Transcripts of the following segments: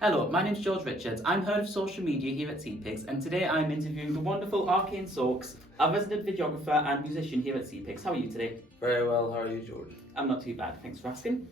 Hello, my name's George Richards. I'm head of social media here at SeaPigs, and today I'm interviewing the wonderful Arcane Soakes, a resident videographer and musician here at SeaPigs. How are you today? Very well, how are you, George? I'm not too bad, thanks for asking.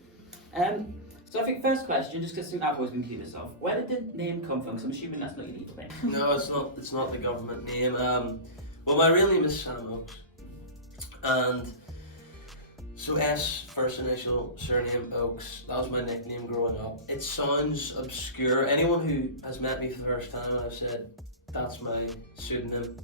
So I think first question, just because I've always been curious of, where did the name come from? Because I'm assuming that's not your legal name. No, it's not the government name. Well, my real name is Sam Oakes, and so S, first initial, surname Oakes. That was my nickname growing up. It sounds obscure. Anyone who has met me for the first time and I've said that's my pseudonym,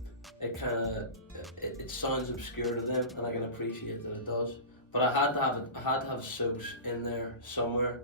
it sounds obscure to them, and I can appreciate that it does. But I had to have Soakes in there somewhere,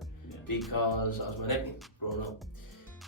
because that was my nickname growing up.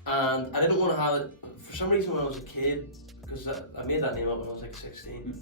And I didn't want to have it, for some reason when I was a kid, because I made that name up when I was like 16,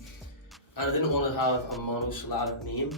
and I didn't want to have a monosyllabic name.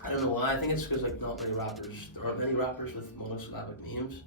I don't know why. I think it's because like not many rappers, there aren't many rappers with monosyllabic names.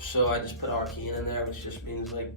So I just put Arcane in there, which just means like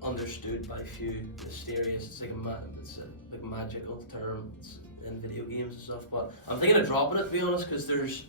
understood by few, mysterious. It's like a magical term. It's in video games and stuff. But I'm thinking of dropping it, to be honest, because there's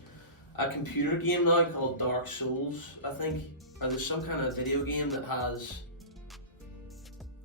a computer game now called Dark Souls, I think, or there's some kind of video game that has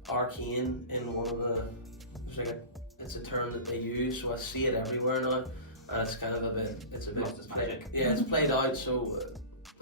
Arcane in one of the. It's a term that they use, so I see it everywhere now, and it's kind of it's played out, so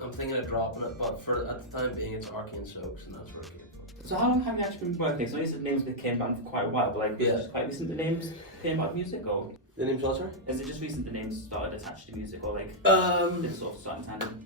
I'm thinking of dropping it, but at the time being it's Arcane Soakes, and that's where it came from. So how long have you actually been working? So these names came back for quite a while, but like, is it just quite recent the names came out of music, or? The name's what, sorry? Is it just recent the names started attached to music, or like, this sort of starting tandem?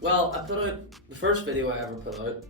Well, I put out, the first video I ever put out,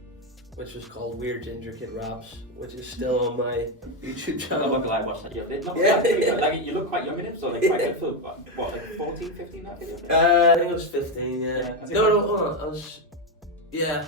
which was called Weird Ginger Kid Raps, which is still on my YouTube channel. I'm not gonna lie, I watched that like, you look quite young in it, so like quite good for what, like 14, 15 that video? I think it was 15, yeah. No, hold on, I was,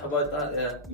about that,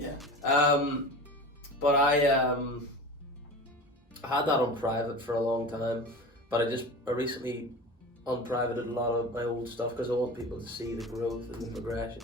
but I had that on private for a long time, but I recently unprivated a lot of my old stuff because I want people to see the growth and the progression.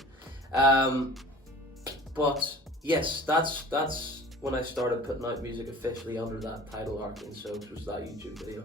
But yes, that's when I started putting out music officially under that title, Arcane Soakes, was that YouTube video.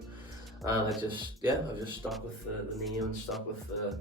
And I've just stuck with the name and stuck with the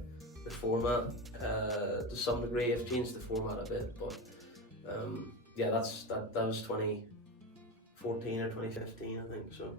format to some degree. I've changed the format a bit, but that was 2014 or 2015, I think. So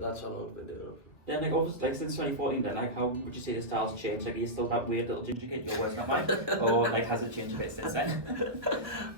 that's how long I've been doing it. Then like obviously like since 2014 then, like how would you say the style's changed? Like are you still that weird little ginger kid, your words not mine? Or like has it changed a bit since then?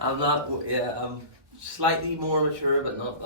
I'm slightly more mature, but not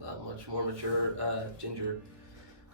that much more mature. Ginger,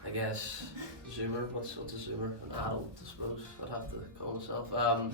I guess. Zoomer, what's a zoomer? An adult, I suppose I'd have to call myself. I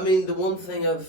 mean the one thing I've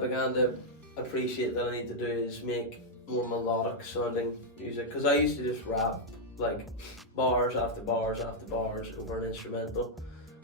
began to appreciate that I need to do is make more melodic sounding music, because I used to just rap like bars after bars after bars over an instrumental,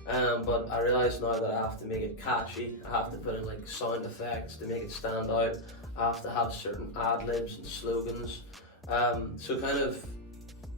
but I realise now that I have to make it catchy. I have to put in like sound effects to make it stand out. I have to have certain ad-libs and slogans, so kind of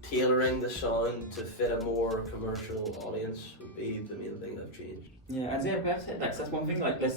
tailoring the sound to fit a more commercial audience would be the main thing I've changed. Yeah, and that's one thing. Like, I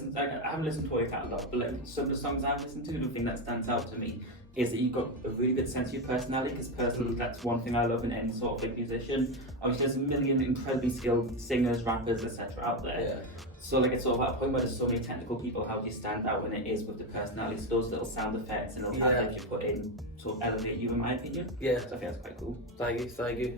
haven't listened to your catalogue, but like some of the songs I've listened to, the thing that stands out to me is that you've got a really good sense of your personality. Because personally, that's one thing I love in any sort of like musician. Obviously, there's a million incredibly skilled singers, rappers, etc. out there. Yeah. So like it's sort of at a point where there's so many technical people. How do you stand out when it is with the personality? So those little sound effects and little ad-libs you put in sort of elevate you, in my opinion. Yeah. So I think that's quite cool. Thank you.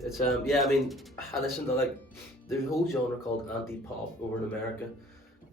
It's I mean, I listen to like there's a whole genre called anti-pop over in America.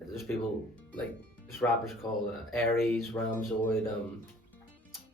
There's people like there's rappers called Aries, Ramzoid,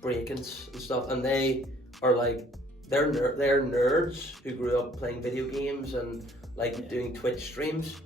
Breakins and stuff, and they are like they're nerds who grew up playing video games and like doing Twitch streams,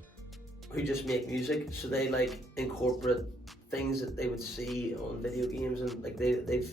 who just make music, so they like incorporate things that they would see on video games, and like they've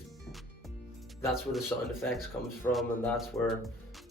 that's where the sound effects comes from, and that's where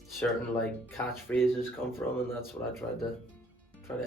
certain like catchphrases come from, and that's what I try to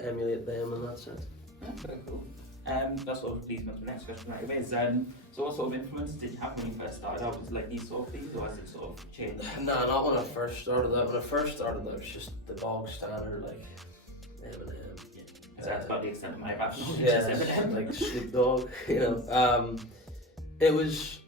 emulate them in that sense. Yeah, very cool. That sort of leads me to the next question right away. So what sort of influence did you have when you first started out? Was it like these sort of things, or has it sort of changed? No, not when I first started out. When I first started out, it was just the bog standard like Eminem. So that's about the extent of my rap knowledge. Yeah, like Snoop Dogg, you know. It was,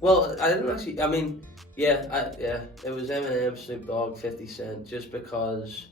well, I didn't actually, I mean, it was Eminem, Snoop Dogg, 50 Cent, just because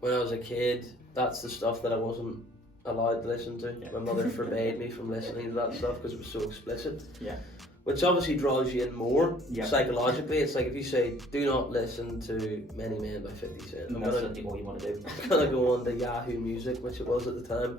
when I was a kid, that's the stuff that I wasn't allowed to listen to. Yeah. My mother forbade me from listening to that stuff because it was so explicit. Yeah. Which obviously draws you in more Yeah. psychologically. It's like if you say, do not listen to Many Men by 50 Cent. And that's certainly what you want to do. I'm going to go on to Yahoo Music, which it was at the time,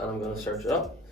and I'm going to search it up.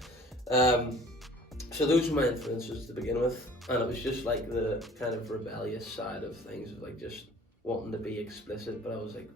So those were my influences to begin with, and it was just like the kind of rebellious side of things, of like just wanting to be explicit, but I was like,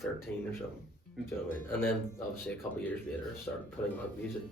13 or something. Do you know what I mean? And then obviously a couple of years later I started putting out music,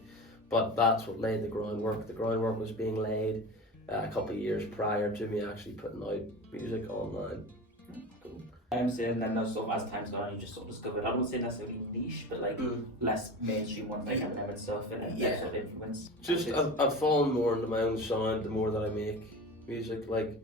but that's what laid the groundwork. The groundwork was being laid a couple of years prior to me actually putting out music online. Cool. I'm saying then now sort of as time's gone on, you just sort of discovered, I don't say necessarily niche, but like less mainstream ones like Eminem and stuff, and then that sort of influence. Just I've fallen more into my own sound the more that I make music. Like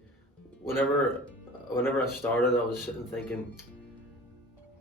whenever I started, I was sitting thinking,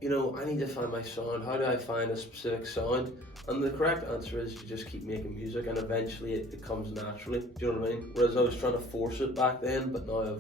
I need to find my sound. How do I find a specific sound? And the correct answer is you just keep making music, and eventually it comes naturally. Do you know what I mean? Whereas I was trying to force it back then, but now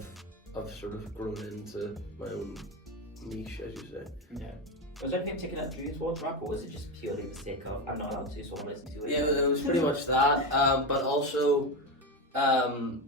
I've sort of grown into my own niche, as you say. Yeah. Was there anything taken that drew you towards rap, or was it just purely the sake of I'm not allowed to, so I'm listening to it? Yeah, it was pretty much that. But also, when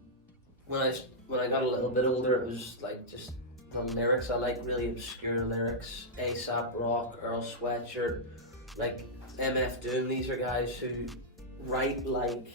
I got a little bit older, it was like just the lyrics. I like really obscure lyrics. A$AP Rock, Earl Sweatshirt, like MF Doom. These are guys who write like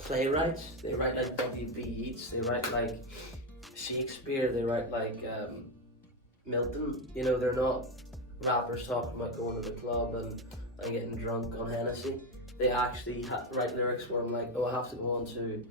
playwrights. They write like W.B. Yeats. They write like Shakespeare. They write like Milton. They're not rappers talking about going to the club and getting drunk on Hennessy. They actually write lyrics where I'm like, I have to go on to,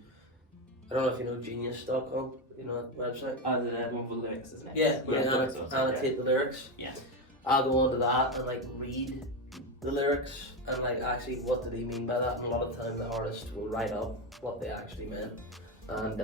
I don't know if you know Genius.com. That website? The one with the lyrics, isn't it? Yeah, annotate the lyrics. Yeah. I'll go on to that and like read the lyrics and like actually what do they mean by that, and a lot of time the artist will write up what they actually meant, and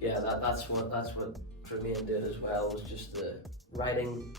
that's what drew me into it as well, was just the writing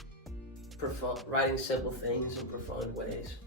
simple things in profound ways.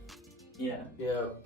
Yeah.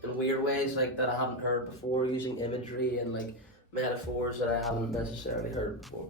In weird ways like that I haven't heard before, using imagery and like metaphors that I haven't necessarily heard before.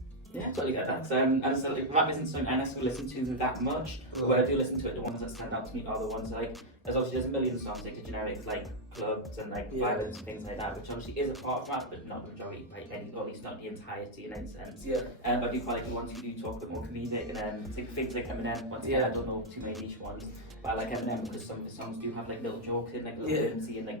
Yeah, I totally get that. So, I just like rap isn't something I necessarily listen to that much. When I do listen to it, the ones that stand out to me are the ones like, there's a million songs like the generics like clubs and like violence and things like that, which obviously is a part of rap, but not the majority, right? Or at least not the entirety in any sense. Yeah. I do quite like the ones who do talk a bit more comedic, and things like Eminem. Once again, I don't know too many niche ones, but I like Eminem because some of his songs do have like little jokes in, like little whimsy and like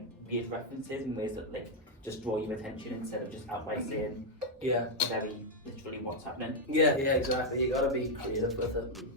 weird references in ways that like just draw your attention instead of just outright saying very literally what's happening. Yeah, exactly. You gotta be creative with it and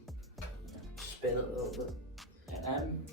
spin it a little bit.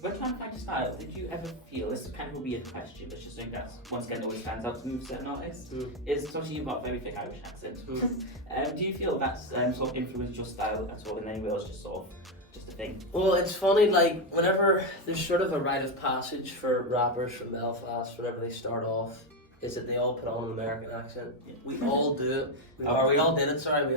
When trying to find your style, did you ever feel, this is kind of a weird question, but it's just something that's once again always stands out to me with certain artists, is especially you've got a very thick Irish accent. Do you feel that's sort of influenced your style at all in any way, or is just sort of just a thing? Well, it's funny, like whenever there's sort of a rite of passage for rappers from Belfast, whenever they start off, is that they all put on an American accent. We all do it. We all did it, sorry, we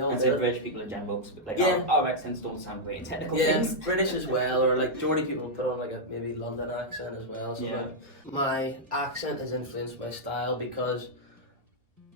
all did it. British people in general, like yeah. our accents don't sound great in technical things. Yeah, British as well, or like Geordie people put on like a maybe London accent as well. So like, my accent has influenced my style because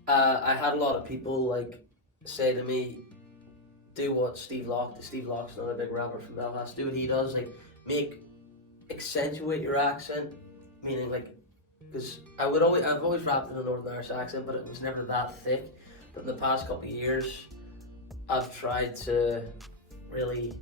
I had a lot of people like say to me, do what Steve Locke's not a big rapper from Belfast, do what he does, like accentuate your accent, meaning like, because I've always rapped in a Northern Irish accent, but it was never that thick. But in the past couple of years, I've tried to really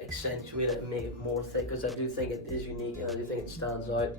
accentuate it and make it more thick, because I do think it is unique and I do think it stands out.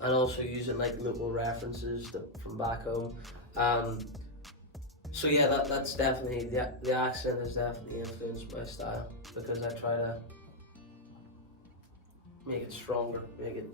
And also using like local references from back home. So yeah, that's definitely, the accent has definitely influenced my style, because I try to make it stronger, make it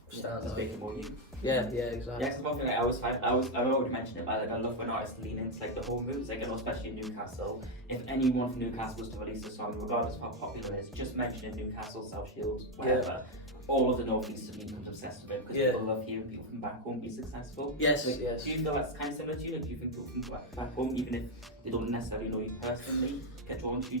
stand out. Make it more you. Yeah, exactly. Yeah, because one thing I've already mentioned it, but like, I love when artists lean into like the whole moves, like, and especially in Newcastle. If anyone from Newcastle was to release a song, regardless of how popular it is, just mentioning Newcastle, South Shields, whatever, all of the North East becomes obsessed with it, because people love hearing people from back home be successful. Yes, like, yes. Do you feel that's kind of similar to you? Like, do you think people from back home, even if they don't necessarily know you personally, get drawn to you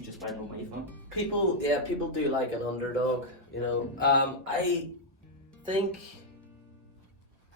just by knowing where you're from? People do like an underdog, you know. I think,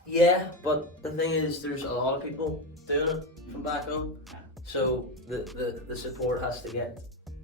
yeah, but the thing is, there's a lot of people doing it from back home, so the support has to get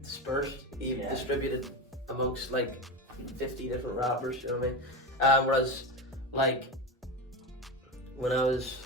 dispersed, Yeah. distributed amongst like 50 different rappers, you know what I mean? Whereas like when I was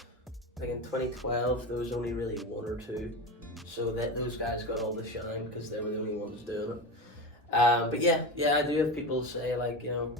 like in 2012, there was only really one or two, so that those guys got all the shine because they were the only ones doing it. But yeah, I do have people say like, you know,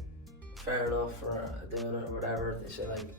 fair enough for doing it or whatever. They say like,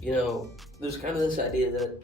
you know, there's kind of this idea that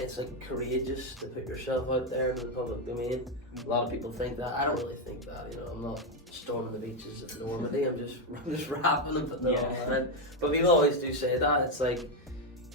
it's like courageous to put yourself out there in the public domain. A lot of people think that. I don't really think that. You know, I'm not storming the beaches of Normandy. I'm just rapping and putting it online. But people always do say that. It's like,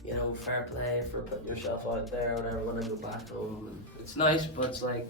you know, fair play for putting yourself out there or whatever. When I go back home, and it's nice, but it's like,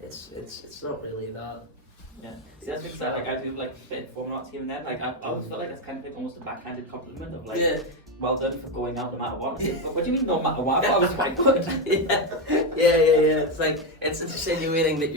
it's not really that. Yeah, see, that's because like I do like fit performing arts here and there. Like I always feel like that's kind of like almost a backhanded compliment of like, well done for going out no matter what. But what do you mean no matter what? I thought it was quite good. yeah. It's like it's insinuating that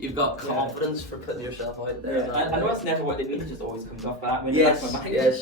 you've got confidence for putting yourself out there. Yeah, I know that's never what they mean. It just always comes off that. Yes.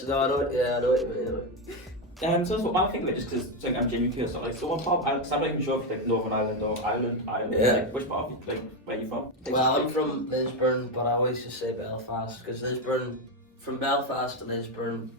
No, I know. I know what you mean. So that's what I'm thinking, like, just because like, I'm genuinely curious. Like, so what part? Because I'm not even sure if like Northern Ireland or Ireland. Yeah. Like, which part of like where you from? Well, I'm from Lisburn, but I always just say Belfast because Lisburn, from Belfast to Lisburn,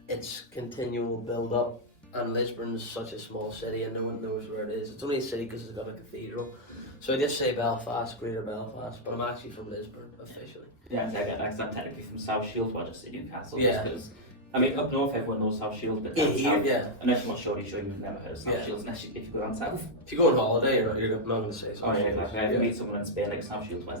it's continual build up, and Lisburn is such a small city and no one knows where it is. It's only a city because it's got a cathedral. So I just say Belfast, Greater Belfast, but I'm actually from Lisburn officially. Yeah, I get that because I'm technically from South Shields, but I just say Newcastle. Yeah. Because I mean, up north everyone knows South Shields, but down south, unless you're not sure you've never heard of South Shields, unless if you go down south. If you go on holiday, you're not going to say South Shields. Exactly. If you meet someone in Spain, like South Shields, where's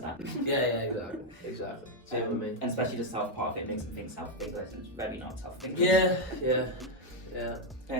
that? Exactly. Same with me. And especially the south part of it makes them think South Big, like it's very not South Big. Yeah.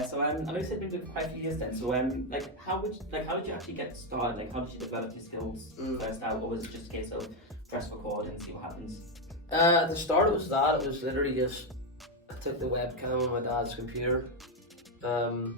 So I know you said you've been doing quite a few years then. So like how did you actually get started? Like how did you develop your skills first out, or was it just a case of press record and see what happens? The start was that. It was literally just I took the webcam on my dad's computer, and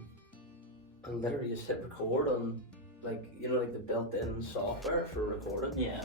literally just hit record on like the built-in software for recording. Yeah.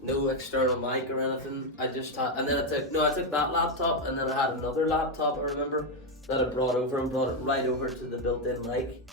No external mic or anything. I just had, and then I took that laptop, and then I had another laptop. I remember that I brought it right over to the built-in mic,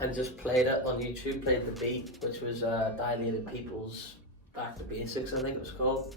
and just played it on YouTube. Played the beat, which was Dilated People's Back to Basics, I think it was called,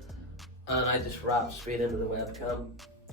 and I just rapped straight into the webcam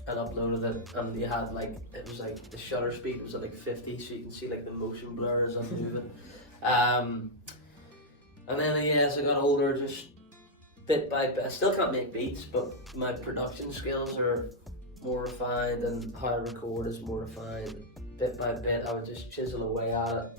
and uploaded it. And you had it was like the shutter speed was at like 50, so you can see like the motion blur as I'm moving. And then as I got older, just bit by bit, I still can't make beats, but my production skills are more refined and how I record is more refined. Bit by bit, I would just chisel away at it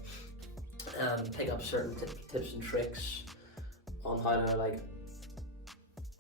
and pick up certain tips and tricks on how to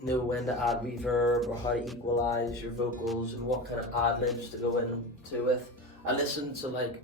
know when to add reverb or how to equalize your vocals and what kind of ad-libs to go into with. I listened to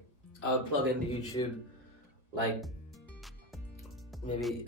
I would plug into YouTube maybe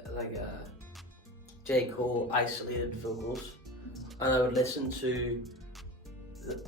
J. Cole isolated vocals, and I would listen to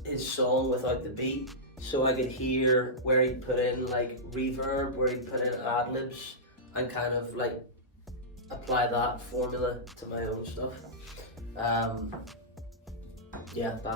his song without the beat, so I could hear where he put in reverb, where he put in ad-libs, and kind of apply that formula to my own stuff.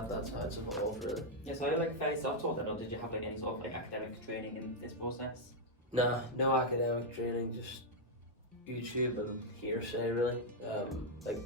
That's how it's evolved really. Yeah, so are you fairly self-taught then, or did you have any sort of academic training in this process? Nah, no academic training, just YouTube and hearsay really.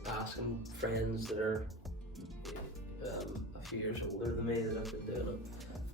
Asking friends that are a few years older than me that have been doing it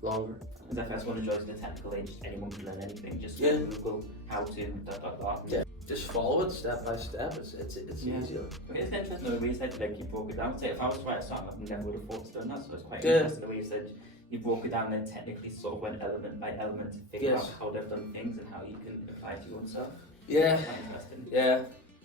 longer. Exactly, that's one of the joys of the technical age. Anyone can learn anything. Just Google how to that. Yeah, just follow it step by step. It's easy. Okay, it's interesting the way you said you broke it down. Say if I was to write a song, I never would have thought to done that. So it's quite interesting the way you said you broke it down and then technically sort of went element by element to figure out how they've done things and how you can apply it to your own stuff. Yeah,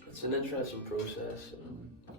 it's an interesting process.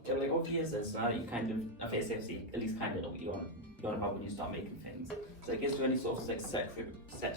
Yeah, over the years, so now you kind of, at least kind of know what you want about when you start making things. So I guess there any sort of set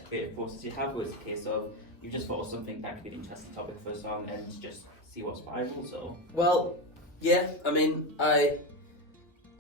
creative process you have, where it's a case of you just thought of something that could be an interesting topic for a song and just see what spirals, or? Well, yeah, I mean, I'm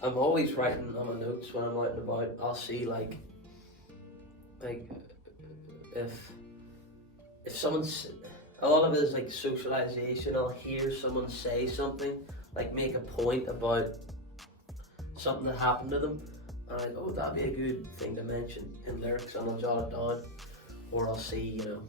always writing on my notes when I'm out and about. I'll see if someone's, a lot of it is socialization. I'll hear someone say something, make a point about something that happened to them, and I'm that'd be a good thing to mention in lyrics, and I'll jot it down. Or I'll see, the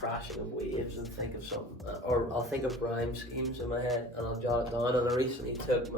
crashing of waves and think of something, or I'll think of rhyme schemes in my head and I'll jot it down. And I recently took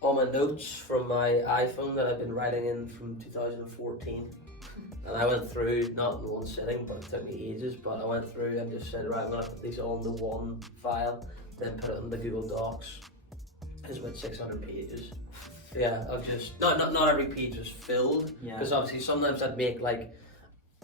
all my notes from my iPhone that I've been writing in from 2014, and I went through, not in one sitting, but it took me ages, but I went through and just said, right, I'm going to put these all into one file, then put it into Google Docs. It's about 600 pages. Yeah, I've just, not every page was filled, because obviously sometimes I'd make like,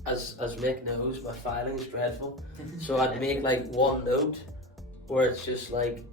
as Mick knows, my filing is dreadful, so I'd make like one note where it's just like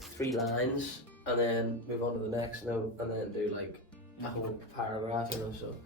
3 lines, and then move on to the next note, and then do like a whole paragraph, you know. So,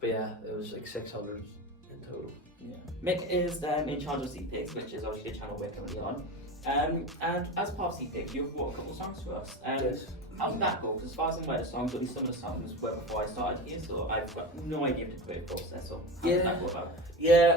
but yeah, it was like 600 in total. Yeah. Mick is in charge of SeaPigs, which is obviously the channel we're currently on. And as part of SeaPigs, you've wrote a couple of songs for us. Yes. How did that go? Because as far as I'm aware, the songs, at least some of the songs were before I started here, so I've got no idea of the creative process. So how did that go about? Yeah,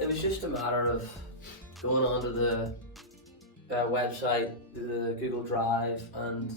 it was just a matter of going onto the website, the Google Drive, and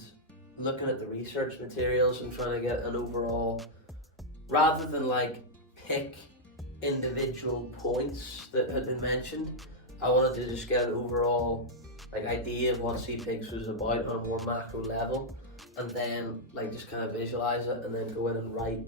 looking at the research materials and trying to get an overall, rather than like pick individual points that had been mentioned, I wanted to just get an overall like idea of what SeaPigs was about on a more macro level, and then like just kind of visualize it and then go in and write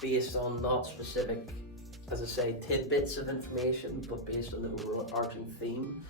based on not specific, as I say, tidbits of information, but based on the overarching theme.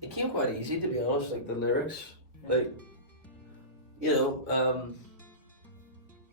It came quite easy, to be honest, like the lyrics, like, you know,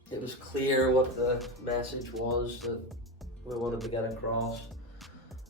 it was clear what the message was that we wanted to get across,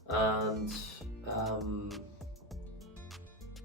and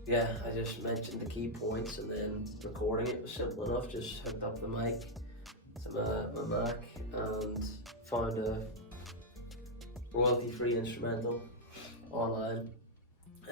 yeah, I just mentioned the key points, and then recording it was simple enough. Just hooked up the mic to my Mac and found a royalty-free instrumental online.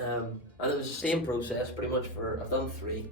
And it was the same process pretty much for, I've done 3.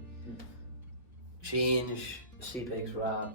Change, SeaPigs Rap,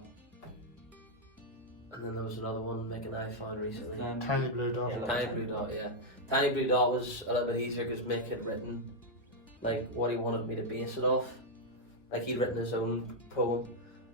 and then there was another one Mick and I found recently. Tiny Blue Dot. Tiny Blue Dot, yeah. Tiny Blue Dot was a little bit easier because Mick had written like what he wanted me to base it off. Like he'd written his own poem,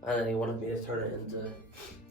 and then he wanted me to turn it into,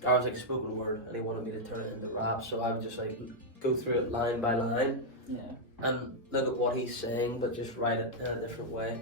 I was like a spoken word, and he wanted me to turn it into rap, so I would just like go through it line by line. Yeah. And look at what he's saying, but just write it in a different way,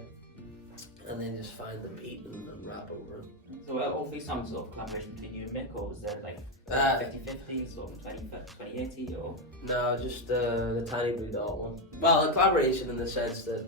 and then just find the beat and rap over it. So all 3 songs sort of collaboration between you and Mick, or was there like 50-50, sort of 20-80, or? No, just the Tiny Blue Dot one. Well, a collaboration in the sense that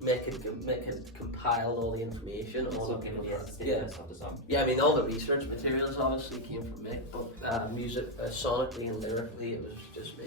Mick had compiled all the information. All the snippets of the song. Yeah, I mean all the research materials obviously came from Mick, but music, sonically and lyrically, it was just me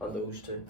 on those 2.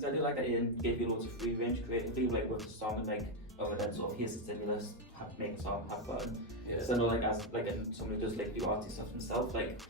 So I do like that he gave you loads of free range creatively, like with the song, and like other than sort of here's the stimulus, make a song, have fun. Yeah. So I know like as like somebody does like do arty stuff himself, like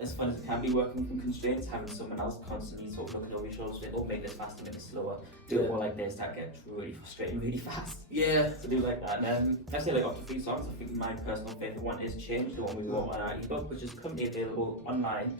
as fun as it can be working from constraints, having someone else constantly sort of looking over your shoulders, like, oh make this faster, make it slower, do it more like this, that gets really frustrating really fast. Yeah. So I do like that. And I say like up to 3 songs, I think my personal favourite one is Change, the one we wrote on our eBook, which is currently available online.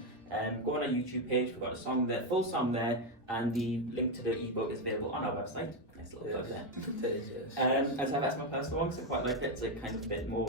Go on our YouTube page, we've got a song there, full song there, and the link to the ebook is available on our website. Nice little plug there. It is, yes. And so that's my personal one, because I quite like it. It's like kind of a bit more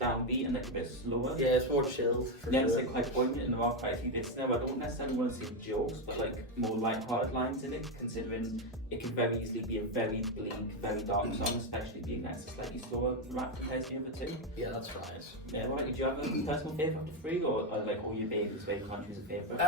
downbeat and like a bit slower. Yeah, it's more chilled. It's like quite poignant, and there are quite a few bits there. I don't necessarily want to say jokes, but like more light-hearted lines in it, considering it can very easily be a very bleak, very dark song, especially being that it's a slightly slower rap compared to the other 2. Yeah, that's right. Yeah, what about you? Do you have a personal favourite of the 3, or like all your babies where you can't choose a favourite?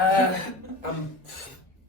I'm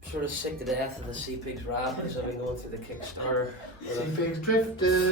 sort of sick to death of the SeaPigs Rap because I've been going through the Kickstarter. SeaPigs Drifters.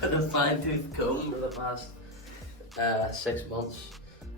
With a fine-tooth comb for the past 6 months.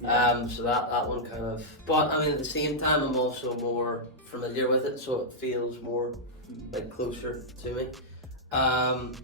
So that one kind of, but I mean at the same time I'm also more familiar with it, so it feels more like closer to me. That's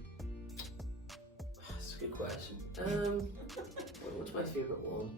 a good question. What's my favourite one?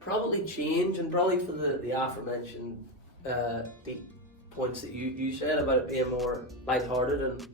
Probably Change, and probably for the aforementioned deep points that you said about it being more lighthearted and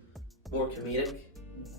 more comedic.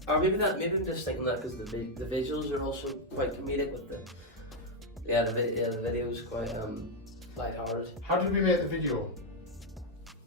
Or maybe I'm just thinking that because the visuals are also quite comedic with the video's quite lighthearted. How did we make the video?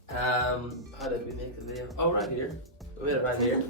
How did we make the video? Oh, right here. We made it right here.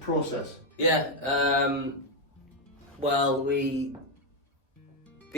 Process. Yeah. Well, we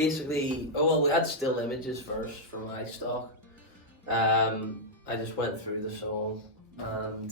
basically, we had still images first from my stock. I just went through the song and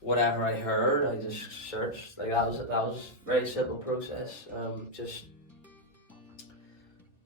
whatever I heard, I just searched. Like that was a very simple process.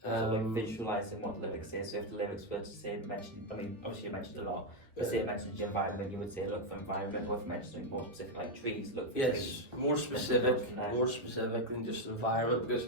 So like visualizing what the lyrics say. So if the lyrics were to say obviously you mentioned a lot, but say it mentions your environment, you would say look for environment, or if it mentions something more specific like trees, look for trees. More specific than just environment, because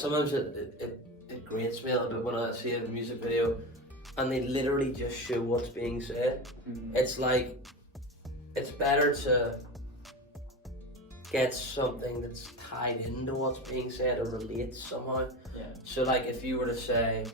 sometimes it grates me a little bit when I see a music video and they literally just show what's being said. It's like, it's better to get something that's tied into what's being said or relates somehow. Yeah. So like if you were to say,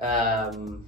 I'm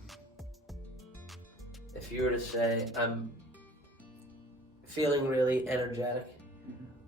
feeling really energetic,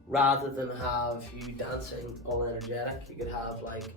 rather than have you dancing all energetic, you could have like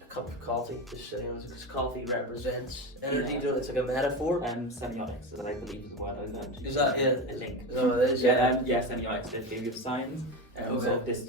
a cup of coffee just sitting on it, because coffee represents energy. Yeah. It's like a metaphor. Semiotics, that I believe is the word I learned. Is that, yeah? I think. Oh, it is, yeah. Semiotics, the theory of signs. Okay. So this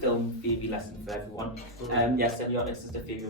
film theory lesson for everyone. Semiotics is the theory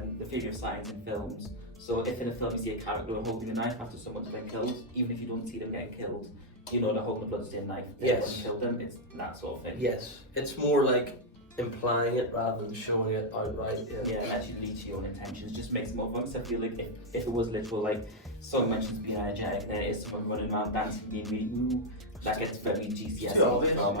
of signs in films. So if in a film you see a character holding a knife after someone's been killed, even if you don't see them getting killed, you know they're holding a bloodstained knife. Yes. They killed them. It's that sort of thing. Yes. It's more like implying it rather than showing it outright. Yeah, and actually lead to your own intentions. Just makes it more fun. So I feel like if it was literal, like someone mentions being energetic, there is someone running around dancing, being really ooh, that gets very GCSE too obvious. drama.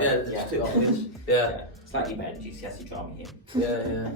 It's too obvious. Yeah. Slightly better GCSE drama here. Yeah.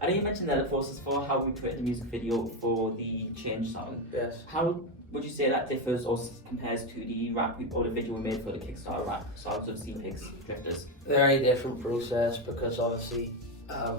I know you mentioned that process for how we created the music video for the Change song. Yes. How would you say that differs or compares to the rap or the video we made for the Kickstarter rap songs of SeaPigs Drifters? Very different process, because obviously, as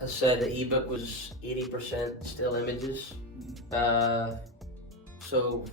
I said, the ebook was 80% still images. So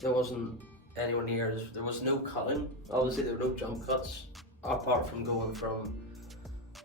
there wasn't anywhere near, there was no cutting. Obviously there were no jump cuts, apart from going from,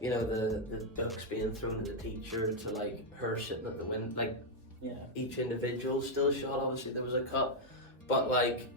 you know, the books being thrown at the teacher to like her sitting at the window, like each individual still shot. Obviously there was a cut, but like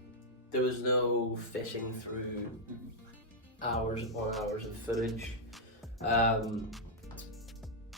there was no fishing through hours upon hours of footage.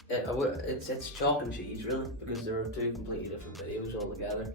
It's chalk and cheese really, because there are two completely different videos altogether.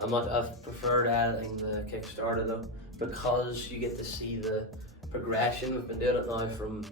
I've preferred editing the Kickstarter though, because you get to see the progression. We've been doing it now from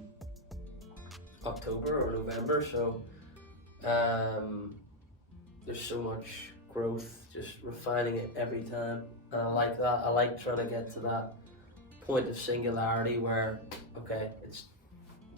October or November, so there's so much growth, just refining it every time, and I like that. I like trying to get to that point of singularity where, okay,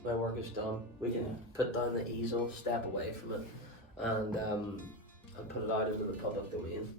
my work is done. We can put down the easel, step away from it, and put it out into the public domain.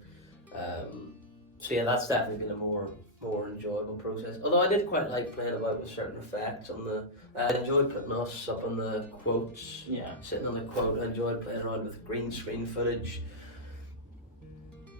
So yeah, that's definitely been a more enjoyable process. Although I did quite like playing about with certain effects on the. I enjoyed putting us up on the quotes. Yeah. Sitting on the quote. I enjoyed playing around with green screen footage.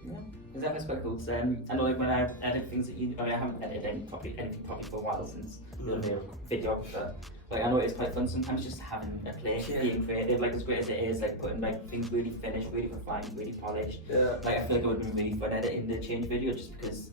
Yeah, exactly. It's quite cool. I know like when I edit things I haven't edited anything properly for a while since being a videographer. Like I know it's quite fun sometimes just having a play, being creative. Like as great as it is, like putting like things really finished, really refined, really polished. Yeah. Like I feel like it would have been really fun editing the Change video, just because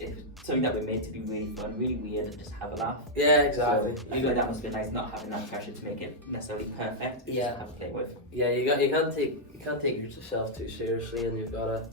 it's something that we're made to be really fun, really weird, and just have a laugh. Yeah, exactly. So I feel like that must be nice, not having that pressure to make it necessarily perfect. Just have a play with. Yeah, you can't take yourself too seriously, and you gotta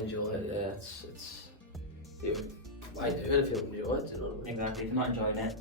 enjoy it. Yeah, why do it if you enjoy it? You know what I mean? Exactly. If you're not enjoying it,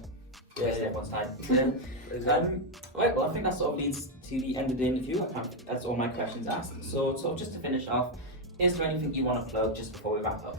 waste everyone's time. Yeah, exactly. Right, well, I think that sort of leads to the end of the interview. That's all my questions asked. So, sort of just to finish off, is there anything you want to plug just before we wrap up?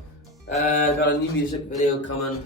I got a new music video coming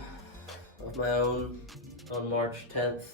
of my own on March 10th,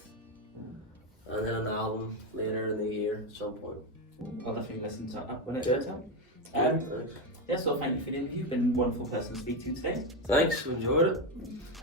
and then an album later in the year at some point. I'll definitely listen to that when it comes out. Thanks. Yeah, so thank you for the interview. You've been a wonderful person to speak to today. Thanks, enjoyed it.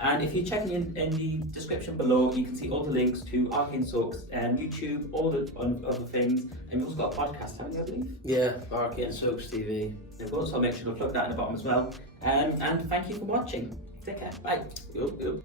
And if you check in the description below, you can see all the links to Arcane Soakes and YouTube, all the other things. And you've also got a podcast, haven't you, I believe? Yeah, Arcane Soakes TV. There we go, so I'll make sure to plug that in the bottom as well. And thank you for watching. Take care. Bye. Yep.